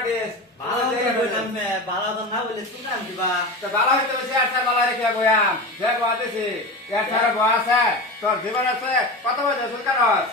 কাটিস বালা তো বললাম বালা তো না বলে সুকান দিবা তো বালা হইতে বসে আর বালা রেখে বয়াম যে বাতেছি এর ছাড়া বয়া আছে তোর জীবন আছে কত বছর সুলকানস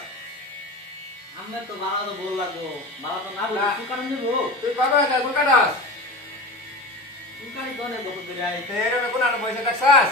আমরা তো বালা তো বল লাগবো বালা তো না বলে সুকান দিব তুই কবে হইতে সুলকানস সুকানি তো নে বহুত করে আই তেরে কোন আনো পয়সা দেখছাস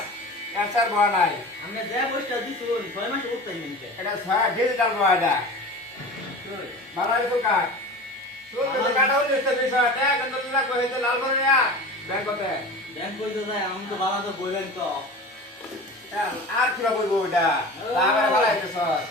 এর ছাড়া বয়া নাই আমরা যে বইটা দিছুন 6 মাস উঠতাই নিতে এটা ডিজিটাল বয়া এটা বালা হইতো কাট তুই তো কাটা হইতে বিষয় তে কিন্তু তুই কইতে লাল করে না ব্যাংকতে ব্যাংক কইতে যায় আমি তো বালা তো বইলেন তো আর কি বলবো এটা তারপরে বালা হইতেছস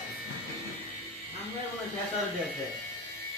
আমরা বলে ফেসার দিয়েছে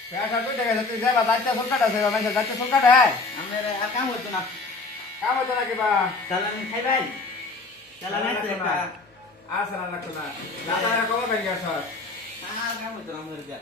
ফ্যাশন কই টাকা তুই যাবা দাঁতটা সরকার আছে না দাঁতটা সরকার হ্যাঁ আমরা আর কাম হতো না কাম হতো নাকি বা তাহলে আমি খাইবাই তাহলে না তো একটা আর সারা লাগতো না দাঁতটা কবে ভেঙে আসছ কাম হতো না আমাদের যা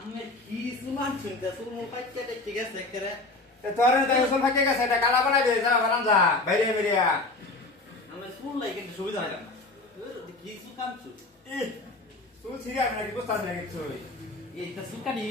আমি কি সুমান শুনতে সুমু পাইতে ঠিক আছে করে তে তোর তো উসল ফাকে গেছে এটা কালা বানাইবে যা বানান যা বাইরে মেরিয়া আমরা স্কুল লাই কিন্তু সুবিধা হয় না কি সুকাম সু ই তুই সিরিয়াস নাকি বুঝতাছ না কিছু এইটা সুকানি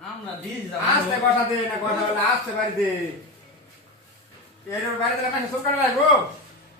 আমরা দিয়ে যাব আস্তে কথা দে না কথা বলে আস্তে বাড়ি দে এর বাড়ি দিলে না সরকার লাগবো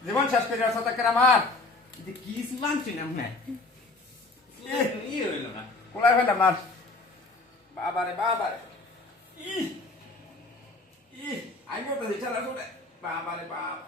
জীবন শেষ করে আসা তাকে আমার এটা কি সুমান শুন আমরা ই হইল না কোলাই ফেলা মার বাবারে বাবারে ই ই আইও তো চালা শুনে বাবারে বাবা